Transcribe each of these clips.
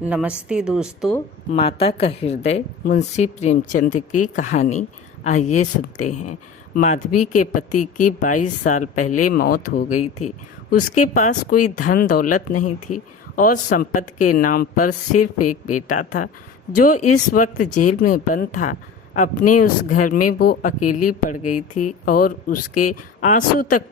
नमस्ते दोस्तों, माता का हृदय मुंशी प्रेमचंद की कहानी आइए सुनते हैं। माधवी के पति की 22 साल पहले मौत हो गई थी। उसके पास कोई धन दौलत नहीं थी और संपत्ति के नाम पर सिर्फ एक बेटा था जो इस वक्त जेल में बंद था। अपने उस घर में वो अकेली पड़ गई थी और उसके आंसू तक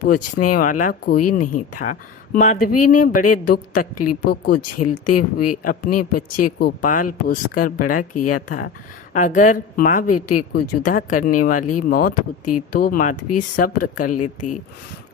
पोंछने वाला कोई नहीं था। माधवी ने बड़े दुख तकलीफ़ों को झेलते हुए अपने बच्चे को पाल पोस कर बड़ा किया था। अगर माँ बेटे को जुदा करने वाली मौत होती तो माधवी सब्र कर लेती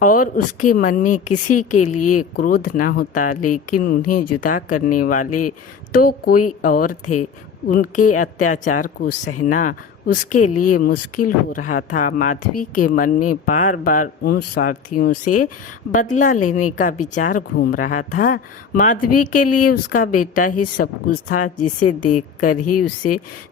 और उसके मन में किसी के लिए क्रोध न होता, लेकिन उन्हें जुदा करने वाले तो कोई और थे। उनके अत्याचार को सहना उसके लिए मुश्किल हो रहा था। माधवी के मन में बार बार उन स्वार्थियों से बदला लेने का विचार घूम रहा था। माधवी के लिए उसका बेटा ही सब कुछ था, जिसे देखकर ही उसे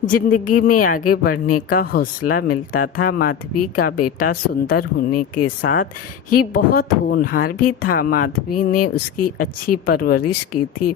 जिंदगी में आगे बढ़ने का हौसला मिलता था। माधवी का बेटा सुंदर होने के साथ ही बहुत होनहार भी था। माधवी ने उसकी अच्छी परवरिश की थी।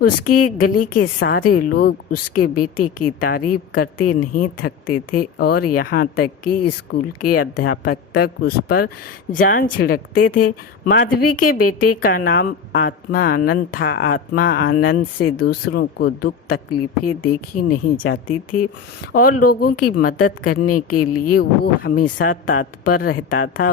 उसकी गली के सारे लोग उसके बेटे की तारीफ करते नहीं थकते थे और यहाँ तक कि स्कूल के अध्यापक तक उस पर जान छिड़कते थे। माधवी के बेटे का नाम आत्मा आनंद था। आत्मा आनंद से दूसरों को दुख तकलीफें देखी नहीं जाती थी और लोगों की मदद करने के लिए वो हमेशा तत्पर रहता था।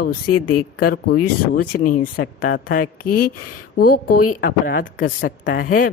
उसे देखकर कोई सोच नहीं सकता था कि वो कोई अपराध कर सकता है।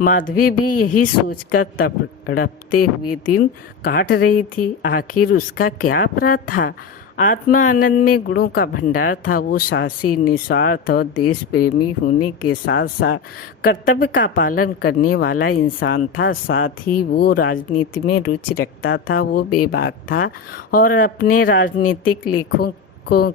माधवी भी यही सोचकर तड़पते हुए दिन काट रही थी। आखिर उसका क्या अपराध था? आत्मा आनंद में गुणों का भंडार था। वो साहसी, निस्वार्थ और देश प्रेमी होने के साथ साथ कर्तव्य का पालन करने वाला इंसान था। साथ ही वो राजनीति में रुचि रखता था। वो बेबाक था और अपने राजनीतिक लेखों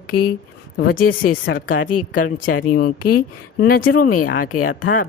की वजह से सरकारी कर्मचारियों की नज़रों में आ गया था।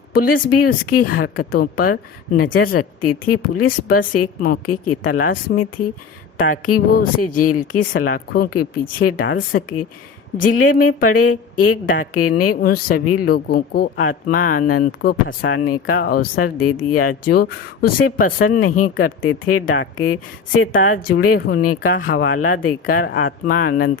पुलिस भी उसकी हरकतों पर नज़र रखती थी। पुलिस बस एक मौके की तलाश में थी ताकि वो उसे जेल की सलाखों के पीछे डाल सके। जिले में पड़े एक डाके ने उन सभी लोगों को आत्मा आनंद को फंसाने का अवसर दे दिया जो उसे पसंद नहीं करते थे। डाके से तार जुड़े होने का हवाला देकर आत्मा आनंद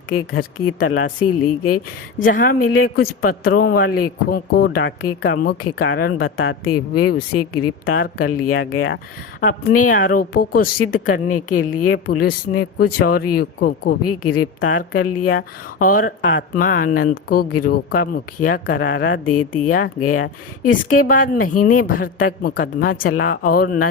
के घर की तलाशी ली गई, जहां मिले कुछ पत्रों व लेखों को डाके का मुख्य कारण बताते हुए उसे गिरफ्तार कर लिया गया। अपने आरोपों को सिद्ध करने के लिए पुलिस ने कुछ और युवकों को भी गिरफ्तार कर लिया और आत्मा आनंद को गिरोह का मुखिया करारा दे दिया गया। इसके बाद महीने भर तक मुकदमा चला और न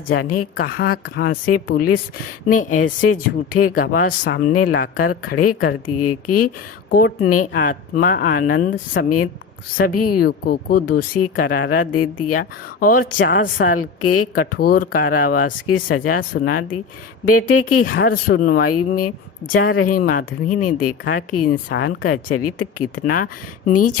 जाने कहां कहां से पुलिस ने ऐसे झूठे गवाह सामने लाकर खड़े कर दिए कि कोर्ट ने आत्मा आनंद समेत सभी युवकों को दोषी करारा दे दिया और 4 साल के कठोर कारावास की सजा सुना दी। बेटे की हर सुनवाई में जा रही माधवी ने देखा कि इंसान का चरित्र कितना नीच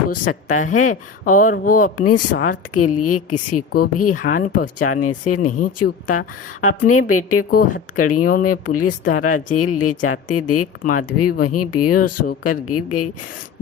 हो सकता है और वो अपने स्वार्थ के लिए किसी को भी हानि पहुंचाने से नहीं चूकता। अपने बेटे को हथकड़ियों में पुलिस द्वारा जेल ले जाते देख माधवी वहीं बेहोश होकर गिर गई,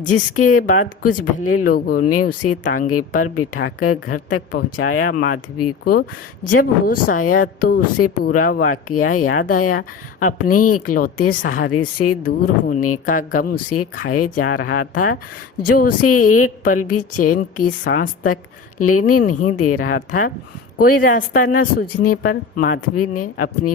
जिसके बाद कुछ भले लोगों ने उसे तांगे पर बिठाकर घर तक पहुंचाया। माधवी को जब होश आया तो उसे पूरा वाकया याद आया। अपने इकलौते सहारे से दूर होने का गम उसे खाए जा रहा था, जो उसे एक पल भी चैन की सांस तक लेने नहीं दे रहा था। कोई रास्ता न सूझने पर माधवी ने अपनी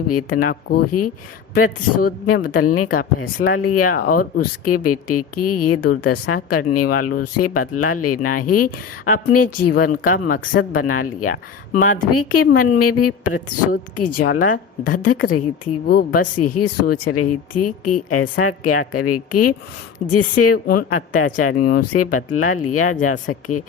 वेदना को ही प्रतिशोध में बदलने का फैसला लिया और उसके बेटे की ये दुर्दशा करने वालों से बदला लेना ही अपने जीवन का मकसद बना लिया। माधवी के मन में भी प्रतिशोध की ज्वाला धधक रही थी। वो बस यही सोच रही थी कि ऐसा क्या करे कि जिससे उन अत्याचारियों से बदला लिया जा सके।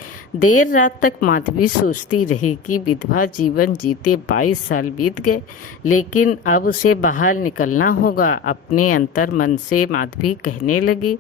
देर रात तक माधवी सोचती रही कि विधवा जीवन जीते 22 साल बीत गए, लेकिन अब उसे बाहर निकलना होगा। अपने अंतर मन से माधवी कहने लगी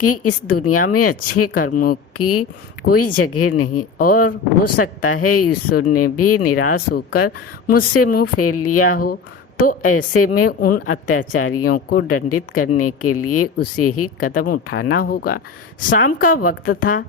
कि इस दुनिया में अच्छे कर्मों की कोई जगह नहीं और हो सकता है ईश्वर ने भी निराश होकर मुझसे मुंह फेर लिया हो। तो ऐसे में उन अत्याचारियों को दंडित करने के लिए उसे ही कदम उठाना होगा। शाम का वक्त था।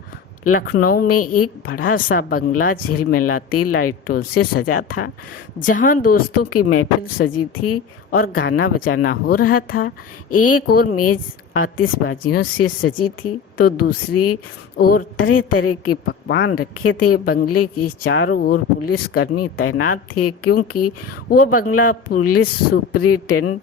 लखनऊ में एक बड़ा सा बंगला झिलमिलाती लाइटों से सजा था, जहां दोस्तों की महफिल सजी थी और गाना बजाना हो रहा था। एक और मेज आतिशबाजियों से सजी थी तो दूसरी ओर तरह तरह के पकवान रखे थे। बंगले की चारों ओर पुलिसकर्मी तैनात थे, क्योंकि वो बंगला पुलिस सुपरिटेंडेंट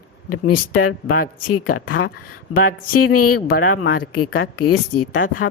मिस्टर बागची का था। बागची ने एक बड़ा मार्के का केस जीता था,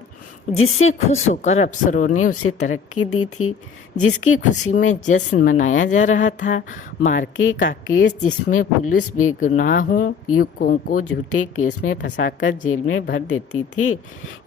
जिससे खुश होकर अफसरों ने उसे तरक्की दी थी, जिसकी खुशी में जश्न मनाया जा रहा था। मार्के का केस, जिसमें पुलिस बेगुनाहों युवकों को झूठे केस में फंसाकर जेल में भर देती थी।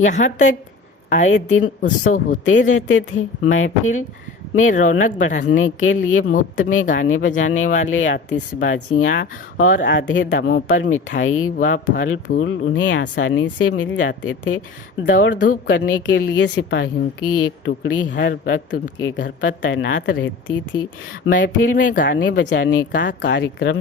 यहाँ तक आए दिन उत्सव होते रहते थे। महफिल में रौनक बढ़ाने के लिए मुफ्त में गाने बजाने वाले, आतिशबाजियाँ और आधे दामों पर मिठाई व फल फूल उन्हें आसानी से मिल जाते थे। दौड़ धूप करने के लिए सिपाहियों की एक टुकड़ी हर वक्त उनके घर पर तैनात रहती थी। महफिल में गाने बजाने का कार्यक्रम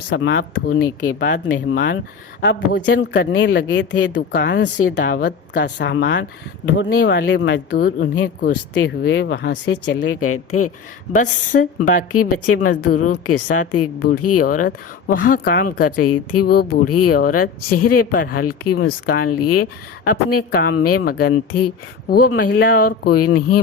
समाप्त होने के बाद मेहमान अब भोजन करने लगे थे। दुकान से दावत का सामान ढोने वाले मजदूर उन्हें कोसते हुए वहां से चले गए थे। बस बाकी बचे मजदूरों के साथ एक बूढ़ी औरत वहां काम कर रही थी। वो बूढ़ी औरत चेहरे पर हल्की मुस्कान लिए अपने काम में मगन थी। वो महिला और कोई नहीं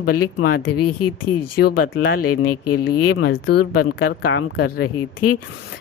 बल्कि माधवी ही थी, जो बदला लेने के लिए मजदूर बनकर काम कर रही थी।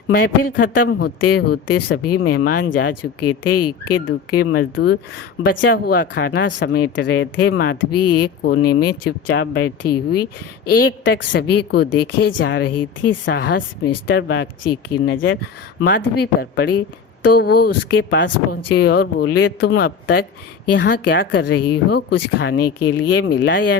महफिल खत्म होते होते सभी मेहमान जा चुके थे। इक्के दुक्के मजदूर बचा हुआ खाना समेट रहे थे। माधवी एक कोने में चुपचाप बैठी हुई एक टक सभी को देखे जा रही थी। साहस मिस्टर बागची की नज़र माधवी पर पड़ी तो वो उसके पास पहुँचे और बोले, तुम अब तक यहाँ क्या कर रही हो? कुछ खाने के लिए मिला या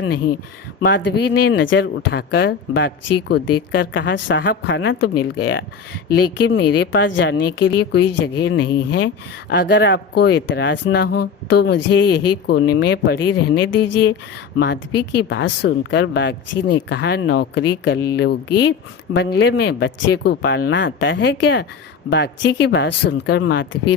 नहीं? माधवी ने नज़र उठाकर बागची को देखकर कहा, साहब खाना तो मिल गया, लेकिन मेरे पास जाने के लिए कोई जगह नहीं है। अगर आपको एतराज़ ना हो तो मुझे यही कोने में पड़ी रहने दीजिए। माधवी की बात सुनकर बागची ने कहा, नौकरी कर लोगी? बंगले में बच्चे को पालना आता है क्या? बागची की बात सुनकर माधवी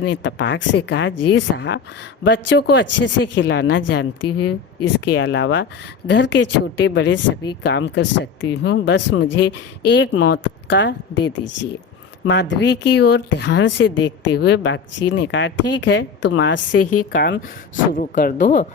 ने तपाक से कहा, जी साहब, बच्चों को अच्छे से खिलाना जानती हूँ। इसके अलावा घर के छोटे बड़े सभी काम कर सकती हूँ। बस मुझे एक मौका दे दीजिए। माधवी की ओर ध्यान से देखते हुए बागची ने कहा, ठीक है, तुम आज से ही काम शुरू कर दो।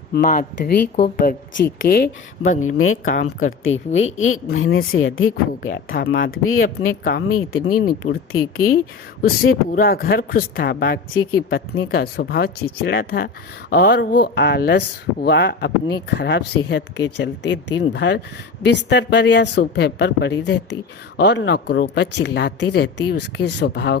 माधवी को बागची के बंगले में काम करते हुए 1 महीने से अधिक हो गया था। माधवी अपने काम में इतनी निपुण थी कि उससे पूरा घर खुश था। बागची की पत्नी का स्वभाव चिड़चिड़ा था और वो आलस व अपनी खराब सेहत के चलते दिन भर बिस्तर पर या सोफे पर पड़ी रहती और नौकरों पर चिल्लाती रहती। उसके स्वभाव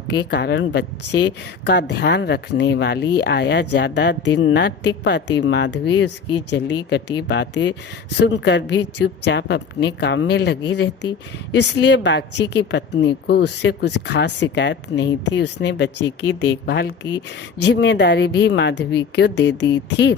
के कारण बच्चे का ध्यान रखने वाली आया ज़्यादा दिन न टिक पाती। माधवी उसकी जली कटी बातें सुनकर भी चुपचाप अपने काम में लगी रहती। इसलिए बागची की पत्नी को उससे कुछ खास शिकायत नहीं थी। उसने बच्चे की देखभाल की जिम्मेदारी भी माधवी को दे दी थी।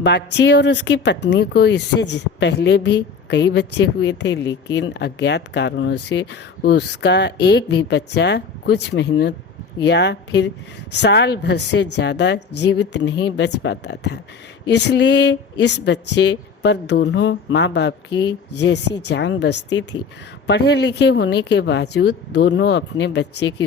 बागची और उसकी पत्नी को इससे पहले भी कई बच्चे हुए थे, लेकिन अज्ञात कारणों से उसका एक भी बच्चा कुछ महीनों या फिर साल भर से ज़्यादा जीवित नहीं बच पाता था। इसलिए इस बच्चे पर दोनों माँ बाप की जैसी जान बसती थी। पढ़े लिखे होने के बावजूद दोनों अपने बच्चे की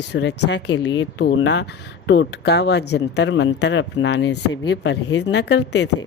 सुरक्षा के लिए टोना टोटका व जंतर मंतर अपनाने से भी परहेज न करते थे।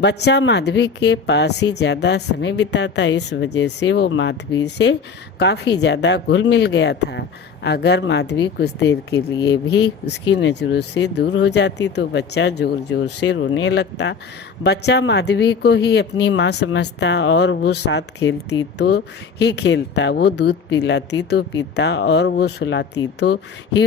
बच्चा माधवी के पास ही ज़्यादा समय बिताता, इस वजह से वो माधवी से काफ़ी ज़्यादा घुल मिल गया था। अगर माधवी कुछ देर के लिए भी उसकी नज़रों से दूर हो जाती तो बच्चा ज़ोर ज़ोर से रोने लगता। बच्चा माधवी को ही अपनी माँ समझता और वो साथ खेलती तो ही खेलता, वो दूध पिलाती तो पीता और वो सुलाती तो ही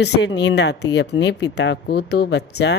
उसे नींद आती। अपने पिता को तो बच्चा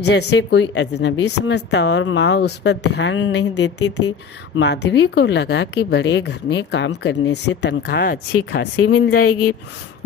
जैसे कोई अजनबी समझता और माँ उस पर ध्यान नहीं देती थी। माधवी को लगा कि बड़े घर में काम करने से तनख्वाह अच्छी खासी मिल जाएगी,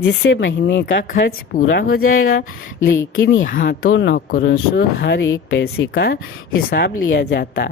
जिससे महीने का खर्च पूरा हो जाएगा, लेकिन यहाँ तो नौकरों से हर एक पैसे का हिसाब लिया जाता।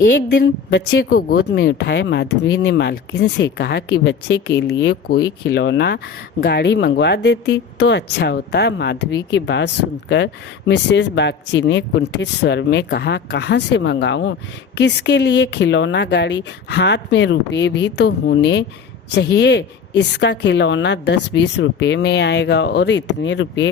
एक दिन बच्चे को गोद में उठाए माधवी ने मालकिन से कहा कि बच्चे के लिए कोई खिलौना गाड़ी मंगवा देती तो अच्छा होता। माधवी की बात सुनकर मिसेस बागची ने कुंठित स्वर में कहा, कहाँ से मंगाऊं? किसके लिए खिलौना गाड़ी? हाथ में रुपये भी तो होने चाहिए। इसका खिलौना 10-20 रुपये में आएगा और इतने रुपये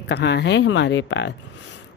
कहाँ हैं हमारे पास।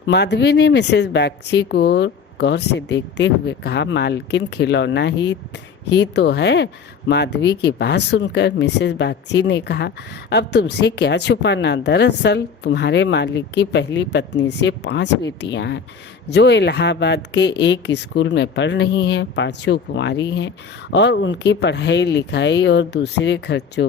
माधवी ने मिसेस बागची को गौर से देखते हुए कहा, मालकिन खिलौना ही तो है। माधवी की बात सुनकर मिसेस बागची ने कहा, अब तुमसे क्या छुपाना, दरअसल तुम्हारे मालिक की पहली पत्नी से 5 बेटियां हैं जो इलाहाबाद के एक स्कूल में पढ़ रही हैं। 5 कुंवारी हैं और उनकी पढ़ाई लिखाई और दूसरे खर्चों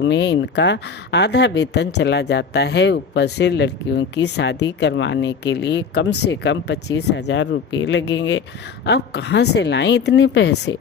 में इनका आधा वेतन चला जाता है। ऊपर से लड़कियों की शादी करवाने के लिए कम से कम 25,000 रुपये लगेंगे। अब कहाँ से लाएं इतने पैसे?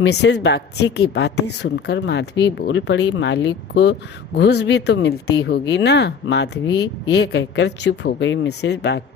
मिसेस बागची की बातें सुनकर माधवी बोल पड़ी, मालिक को घूस भी तो मिलती होगी ना। माधवी ये कहकर चुप हो गई। मिसेस बागची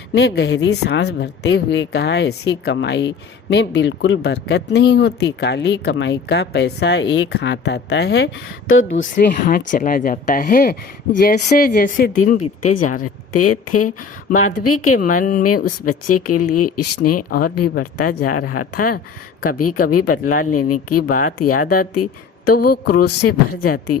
ने गहरी सांस भरते हुए कहा, ऐसी कमाई में बिल्कुल बरकत नहीं होती। काली कमाई का पैसा एक हाथ आता है तो दूसरे हाथ चला जाता है। जैसे जैसे दिन बीतते जा रहे थे माधवी के मन में उस बच्चे के लिए स्नेह और भी बढ़ता जा रहा था। कभी कभी बदला लेने की बात याद आती तो वो क्रोध से भर जाती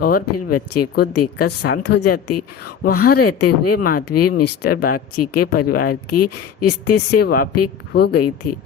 और फिर बच्चे को देखकर शांत हो जाती। वहाँ रहते हुए माधवी मिस्टर बागची के परिवार की स्थिति से वाकिफ हो गई थी।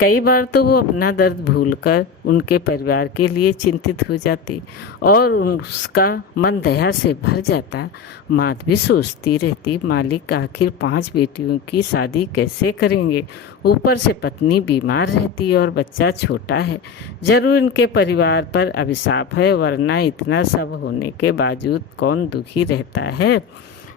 कई बार तो वो अपना दर्द भूलकर उनके परिवार के लिए चिंतित हो जाती और उसका मन दया से भर जाता। माधवी सोचती रहती, मालिक आखिर 5 बेटियों की शादी कैसे करेंगे? ऊपर से पत्नी बीमार रहती और बच्चा छोटा है। जरूर इनके परिवार पर अभिशाप है, वरना इतना सब होने के बावजूद कौन दुखी रहता है।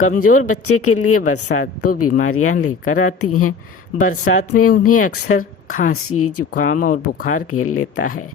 कमज़ोर बच्चे के लिए बरसात तो बीमारियां लेकर आती हैं। बरसात में उन्हें अक्सर खांसी, जुकाम और बुखार घेर लेता है।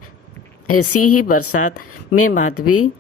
ऐसी ही बरसात में माधवी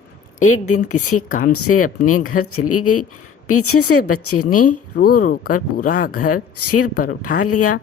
एक दिन किसी काम से अपने घर चली गई। पीछे से बच्चे ने रो रो कर पूरा घर सिर पर उठा लिया।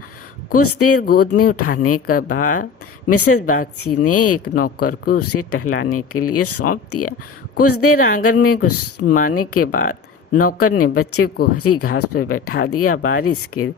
कुछ देर गोद में उठाने के बाद मिसेस बागची ने एक नौकर को उसे टहलाने के लिए सौंप दिया। कुछ देर आंगन में घुमाने के बाद नौकर ने बच्चे को हरी घास पर बैठा दिया। बारिश के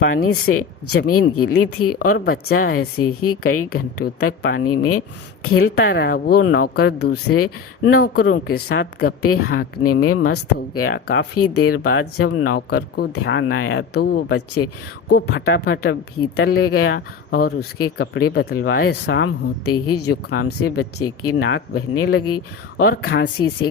पानी से जमीन गीली थी और बच्चा ऐसे ही कई घंटों तक पानी में खेलता रहा। वो नौकर दूसरे नौकरों के साथ गप्पे हाँकने में मस्त हो गया। काफ़ी देर बाद जब नौकर को ध्यान आया तो वो बच्चे को फटाफट भीतर ले गया और उसके कपड़े बदलवाए। शाम होते ही जुकाम से बच्चे की नाक बहने लगी और खांसी से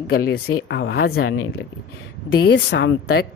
गले से आवाज़ आने लगी। देर शाम तक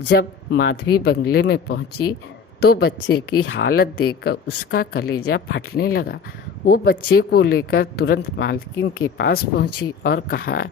जब माधवी बंगले में पहुंची तो बच्चे की हालत देखकर उसका कलेजा फटने लगा। वो बच्चे को लेकर तुरंत मालकिन के पास पहुंची और कहा,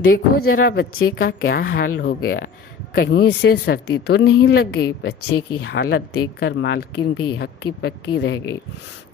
देखो जरा बच्चे का क्या हाल हो गया, कहीं से सर्दी तो नहीं लग गई। बच्चे की हालत देखकर मालकिन भी हक्की पक्की रह गई,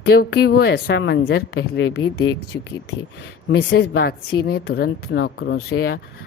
क्योंकि वो ऐसा मंजर पहले भी देख चुकी थी। मिसेस बागची ने तुरंत नौकरों से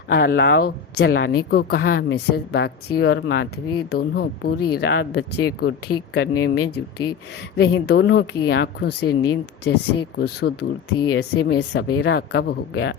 अलाव जलाने को कहा। मिसेस बागची और माधवी दोनों पूरी रात बच्चे को ठीक करने में जुटी रहीं। दोनों की आंखों से नींद जैसे कोसों दूर थी। ऐसे में सवेरा कब हो गया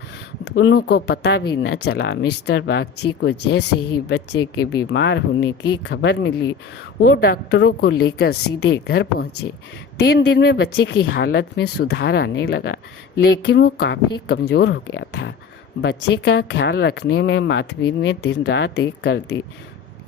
दोनों को पता भी न चला। मिस्टर बागची को जैसे ही बच्चे के बीमार होने की खबर मिली वो डॉक्टरों को लेकर सीधे घर पहुंचे। 3 दिन में बच्चे की हालत में सुधार आने लगा, लेकिन वो काफ़ी कमज़ोर हो गया था। बच्चे का ख्याल रखने में माधवी ने दिन रात एक कर दी।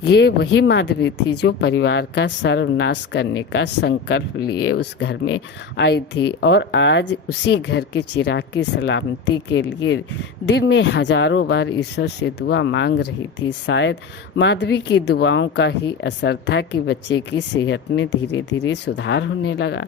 ये वही माधवी थी जो परिवार का सर्वनाश करने का संकल्प लिए उस घर में आई थी और आज उसी घर के चिराग की सलामती के लिए दिन में हजारों बार ईश्वर से दुआ मांग रही थी। शायद माधवी की दुआओं का ही असर था कि बच्चे की सेहत में धीरे धीरे सुधार होने लगा।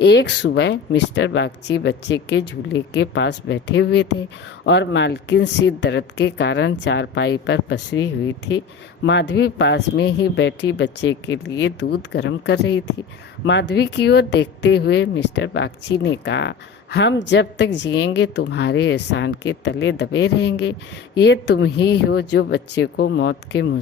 एक सुबह मिस्टर बागची बच्चे के झूले के पास बैठे हुए थे और मालकिन सिर दर्द के कारण चारपाई पर पसरी हुई थी। माधवी पास में ही बैठी बच्चे के लिए दूध गर्म कर रही थी। माधवी की ओर देखते हुए मिस्टर बागची ने कहा, हम जब तक जिएंगे तुम्हारे एहसान के तले दबे रहेंगे। ये तुम ही हो जो बच्चे को मौत के मुंह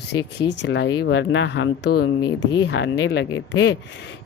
से खींच लाई, वरना हम तो उम्मीद ही हारने लगे थे।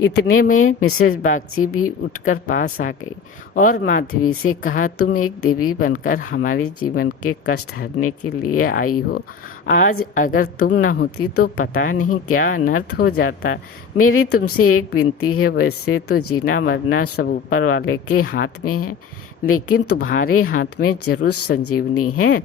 इतने में मिसेस बागची भी उठकर पास आ गई और माधवी से कहा, तुम एक देवी बनकर हमारे जीवन के कष्ट हरने के लिए आई हो। आज अगर तुम न होती तो पता नहीं क्या अनर्थ हो जाता। मेरी तुमसे एक विनती है, वैसे तो जीना मरना सब ऊपर वाले के हाथ में है, लेकिन तुम्हारे हाथ में जरूर संजीवनी है।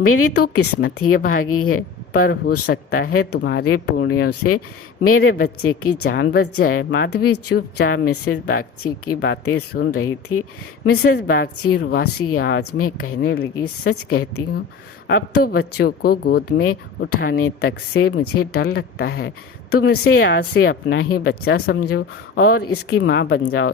मेरी तो किस्मत ही अभागी है, पर हो सकता है तुम्हारे पुण्यों से मेरे बच्चे की जान बच जाए। माधवी चुपचाप मिसेस बागची की बातें सुन रही थी। मिसेस बागची रुआसी आवाज में कहने लगी, सच कहती हूँ, अब तो बच्चों को गोद में उठाने तक से मुझे डर लगता है। तुम इसे आज से अपना ही बच्चा समझो और इसकी माँ बन जाओ।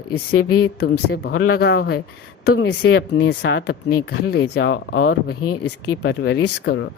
इससे भी तुमसे बहुत लगाव है। तुम इसे अपने साथ अपने घर ले जाओ और वहीं इसकी परवरिश करो।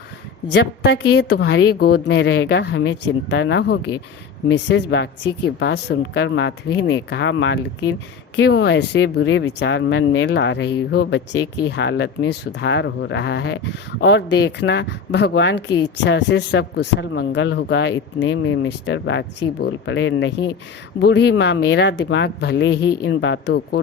जब तक ये तुम्हारी गोद में रहेगा हमें चिंता न होगी। मिसेस बागची की बात सुनकर माधवी ने कहा, मालकिन क्यों ऐसे बुरे विचार मन में ला रही हो? बच्चे की हालत में सुधार हो रहा है और देखना भगवान की इच्छा से सब कुशल मंगल होगा। इतने में मिस्टर बागची बोल पड़े, नहीं बूढ़ी माँ, मेरा दिमाग भले ही इन बातों को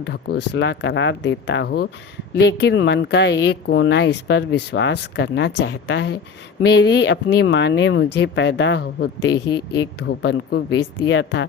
ढकोसला करार देता हो, लेकिन मन का एक कोना इस पर विश्वास करना चाहता है। मेरी अपनी माँ ने मुझे पैदा होते ही एक धोबन को बेच दिया था,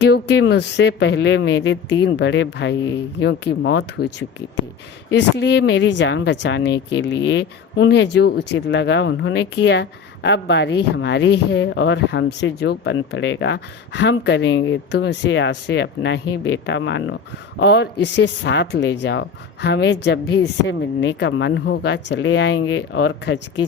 क्योंकि मुझसे पहले मेरे 3 बड़े भाइयों की मौत हो चुकी थी। इसलिए मेरी जान बचाने के लिए उन्हें जो उचित लगा उन्होंने किया। अब बारी हमारी है और हमसे जो बन पड़ेगा हम करेंगे। तुम इसे आज से अपना ही बेटा मानो और इसे साथ ले जाओ। हमें जब भी इससे मिलने का मन होगा चले आएंगे और खर्च की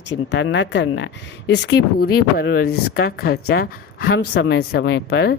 चिंता न करना। इसकी पूरी परवरिश का खर्चा हम समय समय पर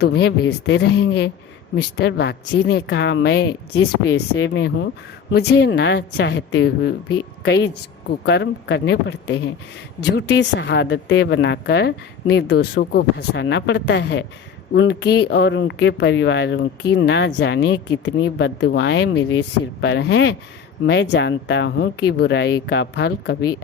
तुम्हें भेजते रहेंगे। मिस्टर बागची ने कहा, मैं जिस पेशे में हूँ मुझे न चाहते हुए भी कई कुकर्म करने पड़ते हैं। झूठी शहादतें बनाकर निर्दोषों को फंसाना पड़ता है। उनकी और उनके परिवारों की ना जाने कितनी बद्दुआएं मेरे सिर पर हैं। मैं जानता हूँ कि बुराई का फल कभी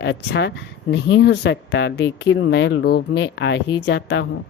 अच्छा नहीं हो सकता, लेकिन मैं लोभ में आ ही जाता हूँ।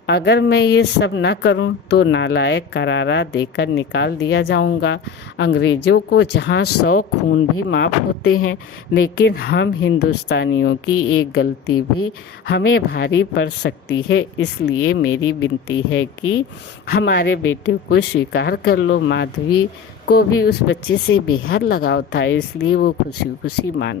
अगर मैं ये सब न करूं तो नालायक करारा देकर निकाल दिया जाऊंगा। अंग्रेज़ों को जहां 100 खून भी माफ़ होते हैं, लेकिन हम हिंदुस्तानियों की एक गलती भी हमें भारी पड़ सकती है। इसलिए मेरी विनती है कि हमारे बेटे को स्वीकार कर लो। माधवी को भी उस बच्चे से बेहद लगाव था, इसलिए वो खुशी खुशी मान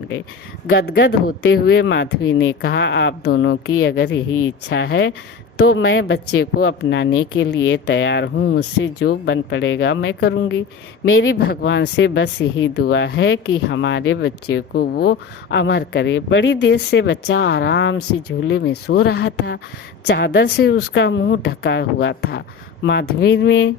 गए। गदगद होते हुए माधवी ने कहा, आप दोनों की अगर यही इच्छा है तो मैं बच्चे को अपनाने के लिए तैयार हूँ। मुझसे जो बन पड़ेगा मैं करूँगी। मेरी भगवान से बस यही दुआ है कि हमारे बच्चे को वो अमर करे। बड़ी देर से बच्चा आराम से झूले में सो रहा था। चादर से उसका मुंह ढका हुआ था। माधवी ने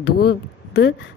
दूध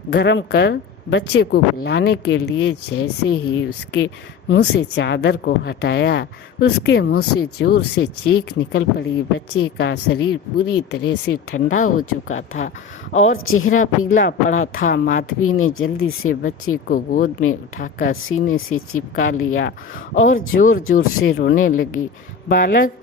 गर्म कर बच्चे को पिलाने के लिए जैसे ही उसके मुंह से चादर को हटाया, उसके मुंह से जोर से चीख निकल पड़ी। बच्चे का शरीर पूरी तरह से ठंडा हो चुका था और चेहरा पीला पड़ा था। माधवी ने जल्दी से बच्चे को गोद में उठाकर सीने से चिपका लिया और जोर जोर से रोने लगी। बालक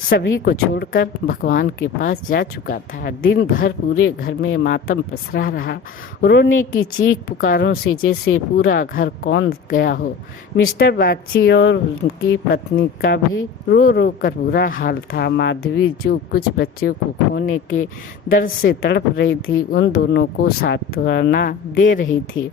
सभी को छोड़कर भगवान के पास जा चुका था। दिन भर पूरे घर में मातम पसरा रहा। रोने की चीख पुकारों से जैसे पूरा घर कौंध गया हो। मिस्टर बागची और उनकी पत्नी का भी रो रो कर बुरा हाल था। माधवी जो कुछ बच्चों को खोने के दर्द से तड़प रही थी, उन दोनों को सांत्वना दे रही थी।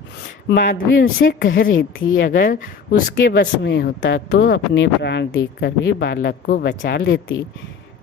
माधवी उनसे कह रही थी, अगर उसके बस में होता तो अपने प्राण देकर भी बालक को बचा लेती,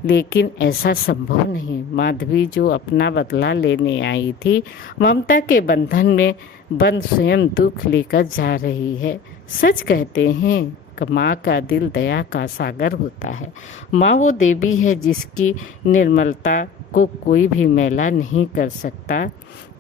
लेकिन ऐसा संभव नहीं। माधवी जो अपना बदला लेने आई थी, ममता के बंधन में बंद स्वयं दुख लेकर जा रही है। सच कहते हैं कि माँ का दिल दया का सागर होता है। माँ वो देवी है जिसकी निर्मलता को कोई भी मैला नहीं कर सकता।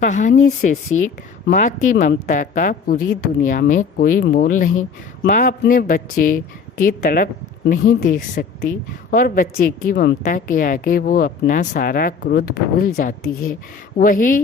कहानी से सीख, माँ की ममता का पूरी दुनिया में कोई मोल नहीं। माँ अपने बच्चे की तड़प नहीं देख सकती और बच्चे की ममता के आगे वो अपना सारा क्रोध भूल जाती है। वही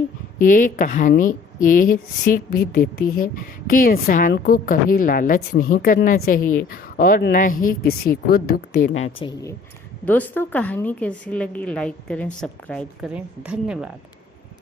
ये कहानी ये सीख भी देती है कि इंसान को कभी लालच नहीं करना चाहिए और न ही किसी को दुख देना चाहिए। दोस्तों, कहानी कैसी लगी लाइक करें, सब्सक्राइब करें। धन्यवाद।